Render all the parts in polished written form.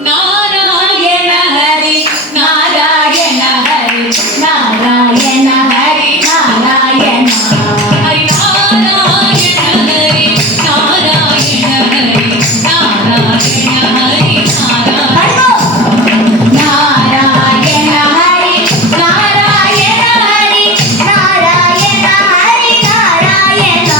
நாராயண ஹரி நாராயண ஹரி நாராயண ஹரி நாராயண ஹரி நாராயண ஹரி நாராயண ஹரி நாராயண ஹரி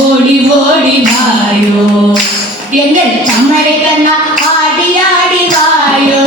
ஓடி ஓடி வாயோ எங்கள் தமிழை கண்ணா ஆடி ஆடி வாயோ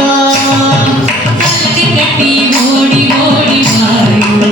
கலக்கு கட்டி ஓடி ஓடி வாயோ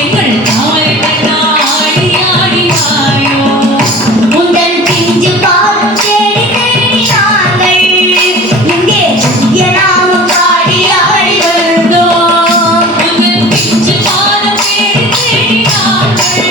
எங்கள் தமிழை கண்ணா ஆடி ஆடி வாயோ உந்தன் பிஞ்சு பால் தேடி தேடி நாங்கள் இங்கே நாமும் ஆடி ஆடி வந்தோம் உந்தன் பிஞ்சு பால் தேடி தேடி நாங்கள்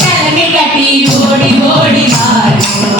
சலனை கட்டி ஓடி ஓடி வாயோ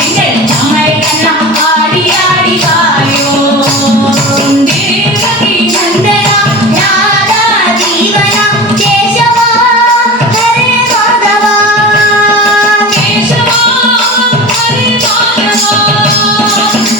எங்கள் தமிழை கண்ணா ஆடி ஆடி வாயோ தேவகி நந்தனா ராதா ஜீவனா கேசவா ஹரே மாதவா கேசவா ஹரே மாதவா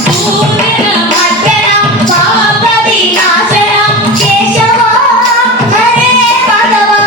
பூரண மர்தனா பாபதி நாசனா கேசவா ஹரே மாதவா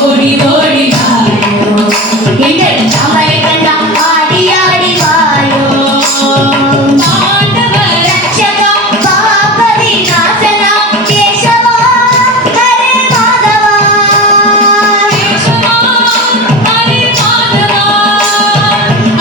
ஓடி ஓடி வாயோ எங்கள் தமிழை கண்ணா ஆடி ஆடி வாயோ பாண்டவ ரட்சகா பாபதி நாசனா கேசவா ஹரே மாதவா கேசவா ஹரே மாதவா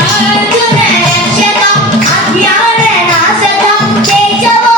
அர்ஜுன ரட்சகா அஜ்ஞான நாசகா கேசவா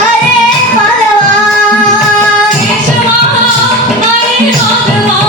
ஹரே மாதவா கேசவா ஹரே மாதவா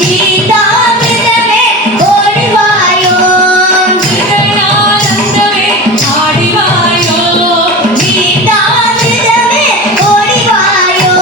கீதாமிருதமே ஓடி வாயோ ஹிருதயானந்தமே ஆடி வாயோ கீதாமிருதமே ஓடி வாயோ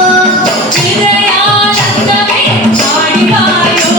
ஹிருதயானந்தமே ஆடி வாயோ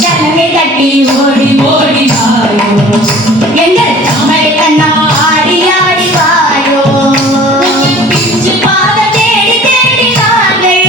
சலனை கட்டி ஓடி ஓடி வாயோ எங்கள் தமிழை கண்ணா ஆடி ஆடி வாயோ பிஞ்சு பாத தேடி தேடி நாங்கள்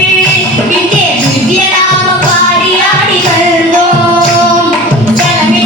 இங்கே திவ்ய நாம பாடி ஆடி வந்தோம் சலனை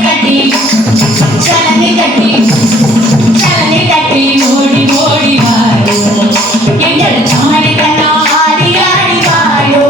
கட்டி ஓடி ஓடி வாயோ எங்கள் தமிழை கண்ணா ஆடி ஆடி வாயோ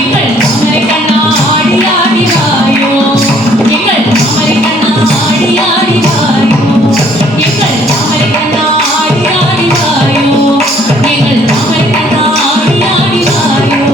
எங்கள் தமிழை கண்ணா ஆடி ஆடி வாயோ எங்கள் தமிழை கண்ணா ஆடி ஆடி வாயோ எங்கள் தமிழை கண்ணா ஆடி ஆடி வாயோ எங்கள் தமிழை கண்ணா ஆடி ஆடி வாயோ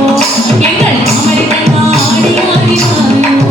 எங்கள் தமிழை கண்ணா ஆடி ஆடி வாயோ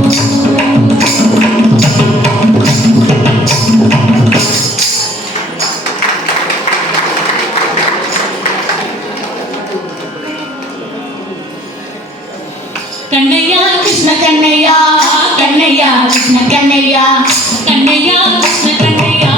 கண்ணையா கிருஷ்ண கண்ணையா கண்ணையா கிருஷ்ண கண்ணையா கண்ணையா கிருஷ்ண கண்ணையா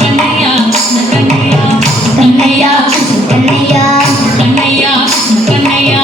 கண்ணையா கிருஷ்ண கண்ணையா கண்ணையா கிருஷ்ண கண்ணையா கண்ணையா கிருஷ்ண கண்ணையா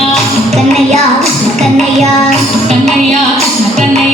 கண்ணையா கிருஷ்ண கண்ணையா கண்ணையா கிருஷ்ண கண்ணையா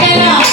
விட்டலாம்